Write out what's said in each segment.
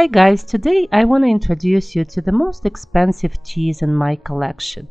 Hi guys, today I want to introduce you to the most expensive teas in my collection.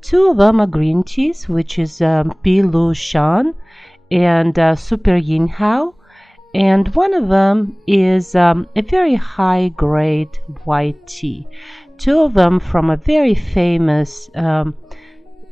Two of them are green teas, which is Lu Shan and Super Yin Hao, and one of them is a very high grade white tea. Two of them from a very famous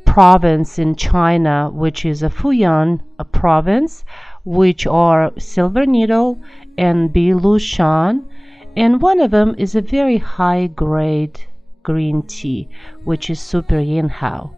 province in China, which is a Fujian province, which are Silver Needle and Lu Shan, and one of them is a very high grade green tea, which is Super Yin Hao.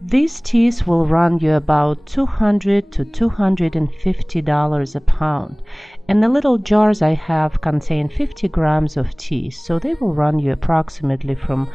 These teas will run you about $200 to $250 a pound, and the little jars I have contain 50 grams of tea, so they will run you approximately from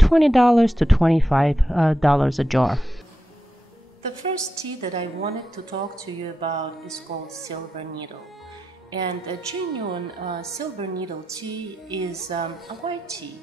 $20 to $25 a jar. The first tea that I wanted to talk to you about is called Silver Needle. And a genuine Silver Needle tea is a white tea.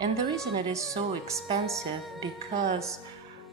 And the reason it is so expensive because,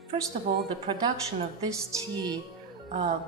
first of all, the production of this tea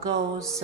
goes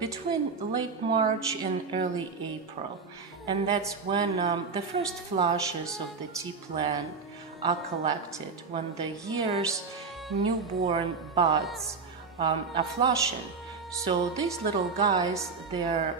between late March and early April. And that's when the first flushes of the tea plant are collected, when the year's newborn buds are flushing. So these little guys, they're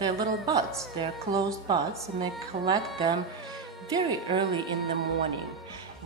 little buds, they're closed buds, and they collect them very early in the morning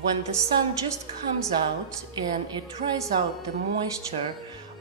when the sun just comes out and it dries out the moisture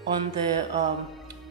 on the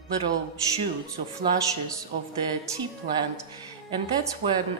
little shoots or flushes of the tea plant, and that's when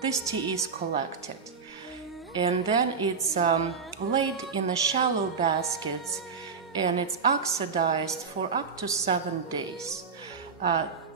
this tea is collected. And then it's laid in the shallow baskets and it's oxidized for up to 7 days.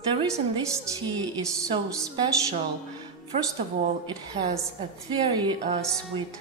The reason this tea is so special, first of all, it has a very sweet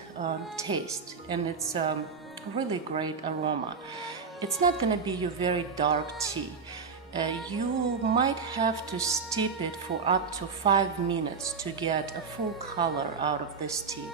taste, and it's really great aroma. It's not going to be your very dark tea. You might have to steep it for up to 5 minutes to get a full color out of this tea.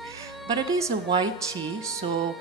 But it is a white tea, so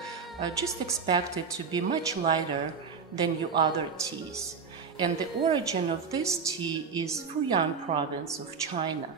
just expect it to be much lighter than your other teas. And the origin of this tea is Fujian province of China.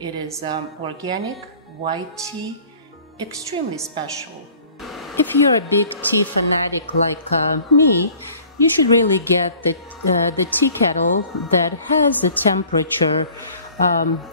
It is organic, white tea, extremely special. If you're a big tea fanatic like me, you should really get the tea kettle that has the temperature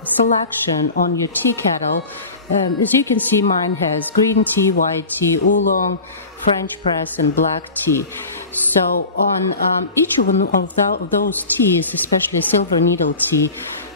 selection on your tea kettle. As you can see, mine has green tea, white tea, oolong, French press, and black tea. So on each of those teas, especially Silver Needle tea,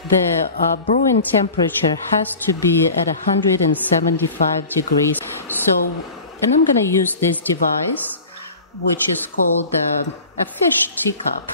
the brewing temperature has to be at 175 degrees. So, and I'm going to use this device, which is called a fish teacup,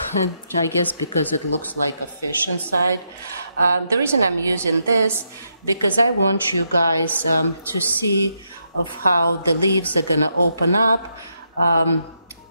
I guess because it looks like a fish inside. The reason I'm using this, because I want you guys to see of how the leaves are going to open up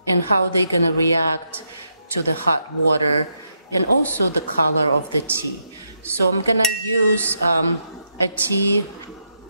and how they're going to react to the hot water, and also the color of the tea. So I'm going to use a tea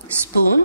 spoon,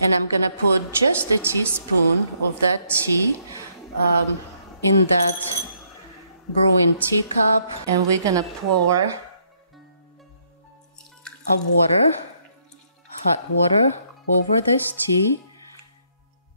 and I'm going to put just a teaspoon of that tea in that brewing teacup, and we're going to pour hot water over this tea,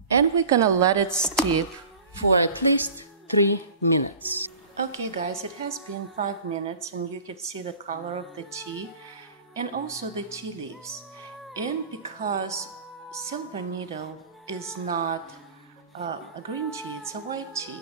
and we're going to let it steep for at least 3 minutes. Okay guys, it has been 5 minutes and you can see the color of the tea and also the tea leaves. And because Silver Needle is not a green tea, it's a white tea.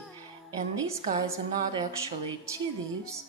And these guys are not actually tea leaves,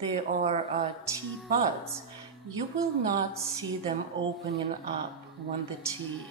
they are tea buds. You will not see them opening up when the tea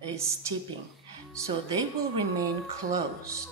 is steeping. So they will remain closed,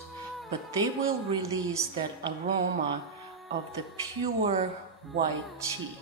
but they will release that aroma of the pure white tea.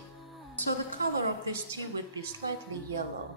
So the color of this tea would be slightly yellow,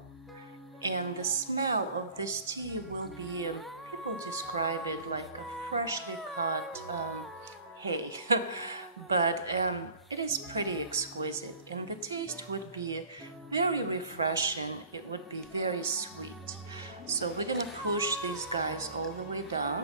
and the smell of this tea will be, people describe it like a freshly cut hay, but it is pretty exquisite, and the taste would be very refreshing. It would be very sweet. So we're going to push these guys all the way down,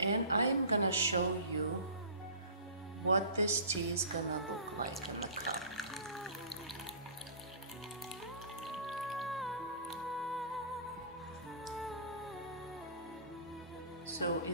and I'm going to show you what this tea is going to look like in the cup.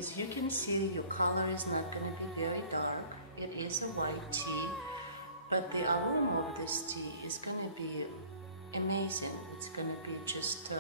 as you can see, your color is not going to be very dark. It is a white tea, but the aroma of this tea is going to be amazing. It's going to be just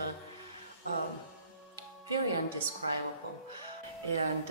very indescribable and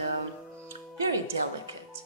very delicate.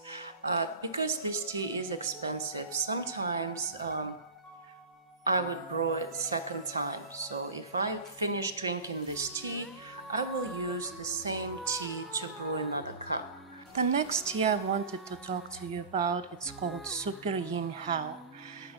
Because this tea is expensive, sometimes I would brew it second time. So if I finish drinking this tea, I will use the same tea to brew another cup. The next tea I wanted to talk to you about, it's called Super Yin Hao.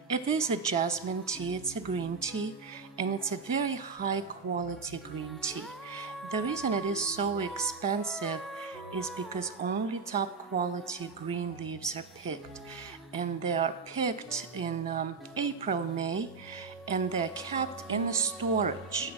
It is a jasmine tea, it's a green tea, and it's a very high quality green tea. The reason it is so expensive is because only top quality green leaves are picked, and they are picked in April, May, and they're kept in the storage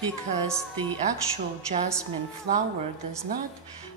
because the actual jasmine flower does not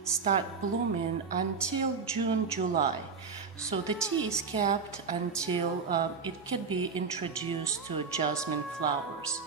start blooming until June, July. So the tea is kept until it can be introduced to jasmine flowers.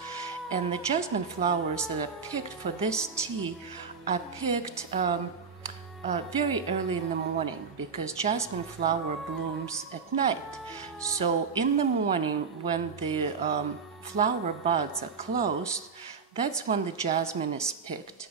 And the jasmine flowers that are picked for this tea are picked very early in the morning because jasmine flower blooms at night. So in the morning when the flower buds are closed, that's when the jasmine is picked.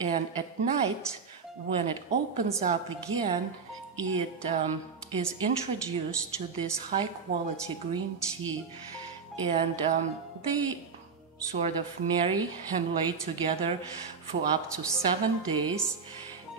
And at night, when it opens up again, it is introduced to this high quality green tea, and they sort of marry and lay together for up to 7 days.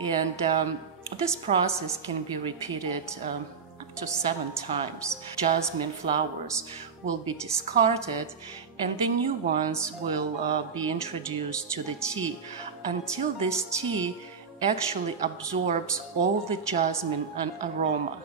And this process can be repeated up to 7 times. Jasmine flowers will be discarded and the new ones will be introduced to the tea until this tea actually absorbs all the jasmine and aroma.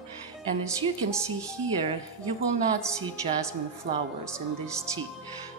And as you can see here, you will not see jasmine flowers in this tea.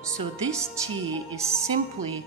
So this tea is simply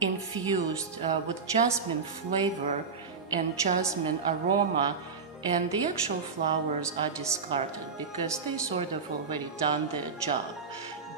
infused with jasmine flavor and jasmine aroma, and the actual flowers are discarded because they sort of already done their job.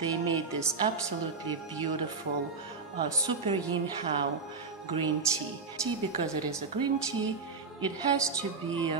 They made this absolutely beautiful Super Yin Hao green tea. Because it is a green tea, it has to be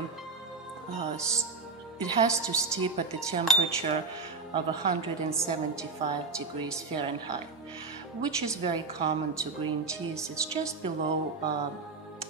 it has to steep at the temperature of 175 degrees Fahrenheit, which is very common to green teas. It's just below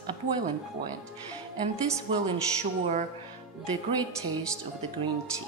a boiling point, and this will ensure the great taste of the green tea.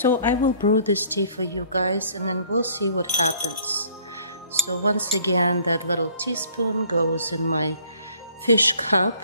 So I will brew this tea for you guys, and then we'll see what happens. So once again, that little teaspoon goes in my fish cup,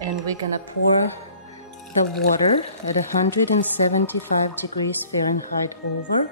and we're gonna pour the water at 175 degrees Fahrenheit over.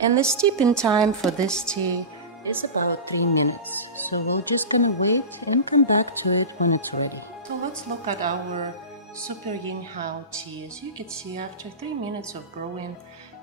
And the steeping time for this tea is about 3 minutes. So we're just gonna wait and come back to it when it's ready. So let's look at our Super Yin Hao tea. As you can see, after 3 minutes of brewing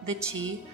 the tea,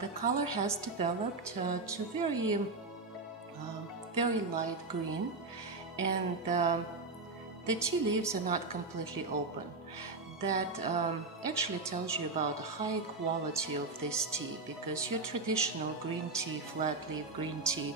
the color has developed to very light green, and the tea leaves are not completely open. That actually tells you about the high quality of this tea, because your traditional green tea, flat leaf green tea,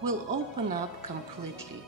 will open up completely.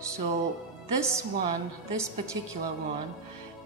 So this particular one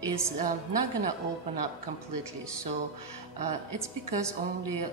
is not gonna open up completely. So it's because only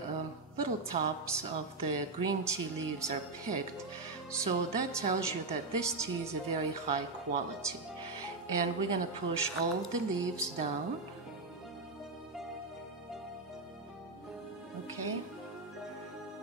little tops of the green tea leaves are picked. So that tells you that this tea is a very high quality. And we're gonna push all the leaves down. Okay,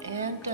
and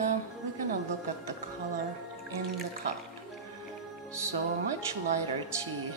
we're gonna look at the color in the cup. So much lighter tea,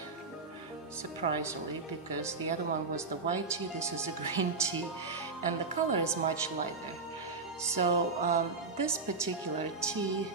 surprisingly, because the other one was the white tea, this is a green tea, and the color is much lighter. So this particular tea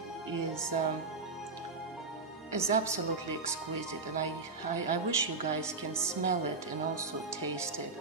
is absolutely exquisite, and I wish you guys can smell it and also taste it.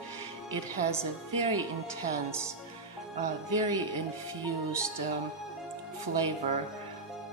It has a very intense, very infused flavor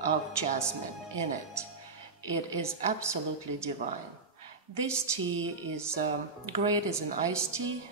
of jasmine in it. It is absolutely divine. This tea is great as an iced tea.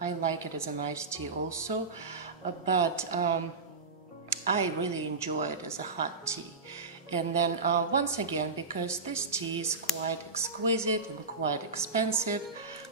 I like it as an iced tea also, but I really enjoy it as a hot tea. And then once again, because this tea is quite exquisite and quite expensive,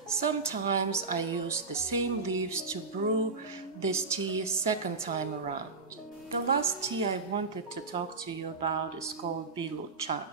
sometimes I use the same leaves to brew this tea second time around. The last tea I wanted to talk to you about is called Bilu Chan.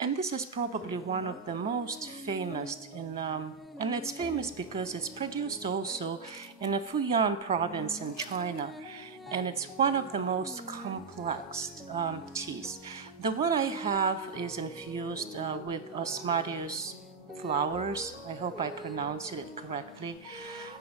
And this is probably one of the most famous and it's famous because it's produced also in the Fujian province in China. And it's one of the most complex teas. The one I have is infused with Osmadius flowers. I hope I pronounced it correctly.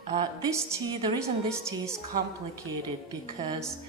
The reason this tea is complicated because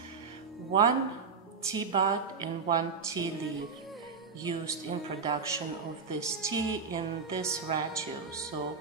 one tea bud and one tea leaf used in production of this tea in this ratio. So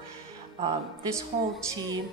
this whole tea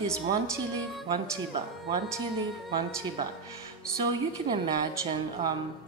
is one tea leaf, one tea bud, one tea leaf, one tea bud. So you can imagine,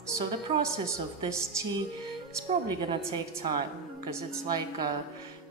so the process of this tea is probably gonna take time because it's like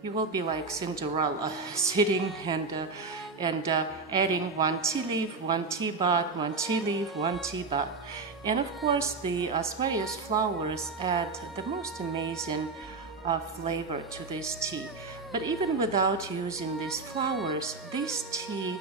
you will be like Cinderella sitting and adding one tea leaf, one tea bud, one tea leaf, one tea bud. And of course, the Asmarius flowers add the most amazing flavor to this tea. But even without using these flowers, this tea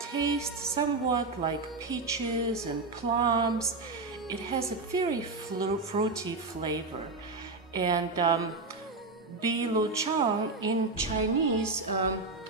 tastes somewhat like peaches and plums. It has a very fruity flavor. And Bilu Chang in Chinese,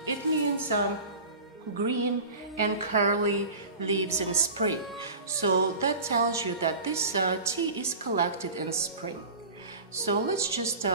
it means green and curly leaves in spring. So that tells you that this tea is collected in spring. So let's just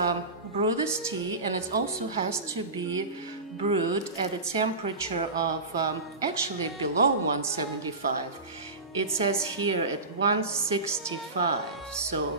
brew this tea, and it also has to be brewed at a temperature of actually below 175. It says here at 165. So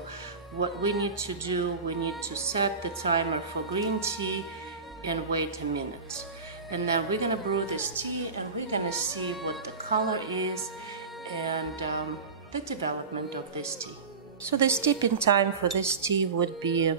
what we need to do, we need to set the timer for green tea and wait a minute. And then we're gonna brew this tea and we're gonna see what the color is and the development of this tea. So the steeping time for this tea would be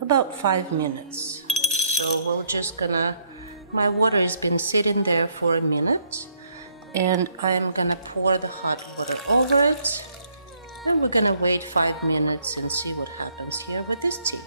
about 5 minutes. So we're just gonna, my water has been sitting there for a minute and I'm gonna pour the hot water over it and we're gonna wait 5 minutes and see what happens here with this tea.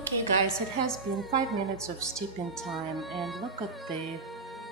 Okay guys, it has been 5 minutes of steeping time and look at the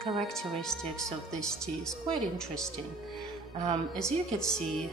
characteristics of this tea. It's quite interesting. As you can see,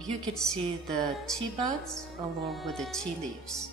you could see the tea buds along with the tea leaves.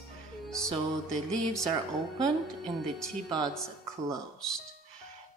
So the leaves are opened and the tea buds are closed.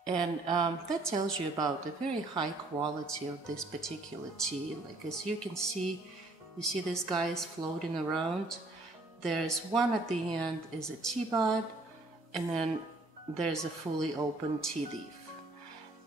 And that tells you about the very high quality of this particular tea. Like as you can see, you see these guys floating around. There's one at the end is a tea bud, and then there's a fully open tea leaf.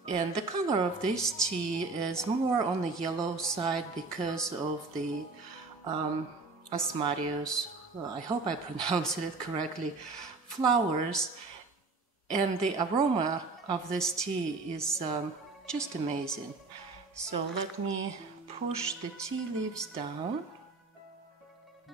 And the color of this tea is more on the yellow side because of the Asmarius, I hope I pronounced it correctly, flowers. And the aroma of this tea is just amazing. So let me push the tea leaves down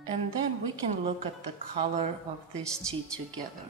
and then we can look at the color of this tea together.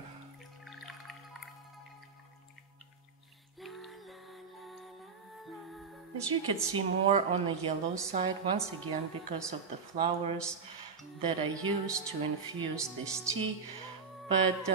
As you can see, more on the yellow side, once again because of the flowers that I used to infuse this tea. But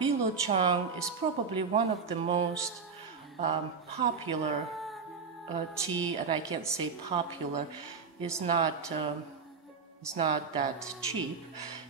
Bilu Chang is probably one of the most popular tea, and I can't say popular, it's not that cheap.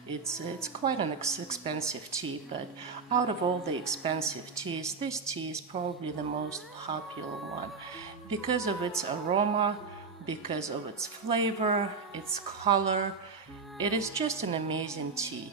It's quite an expensive tea, but out of all the expensive teas, this tea is probably the most popular one because of its aroma, because of its flavor, its color. It is just an amazing tea.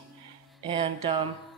And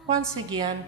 once again,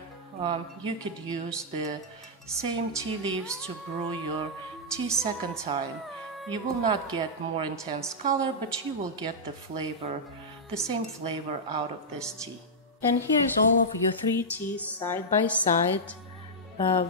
you could use the same tea leaves to brew your tea second time. You will not get more intense color, but you will get the flavor, the same flavor out of this tea. And here's all of your 3 teas side by side.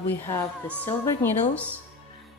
We have the silver needles,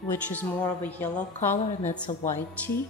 which is more of a yellow color, and that's a white tea.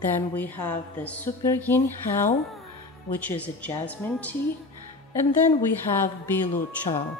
Then we have the Super Yin Hao, which is a jasmine tea. And then we have Bilu Chang,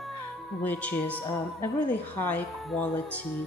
which is a really high quality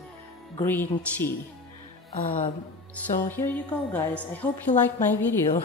green tea. So here you go, guys. I hope you liked my video.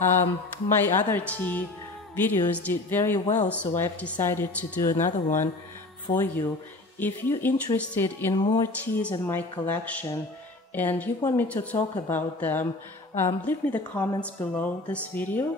My other tea videos did very well, so I've decided to do another one for you. If you're interested in more teas in my collection and you want me to talk about them, leave me the comments below this video.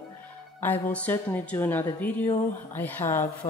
I will certainly do another video. I have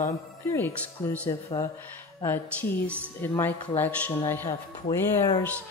very exclusive teas in my collection. I have pu'ers,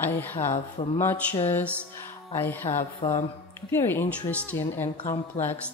I have matchas, I have very interesting and complex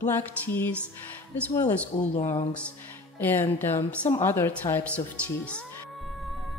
black teas, as well as oolongs and some other types of teas.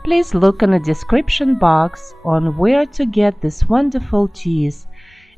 Please look in the description box on where to get these wonderful teas.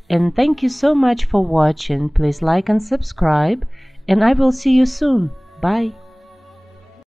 And thank you so much for watching. Please like and subscribe, and I will see you soon. Bye.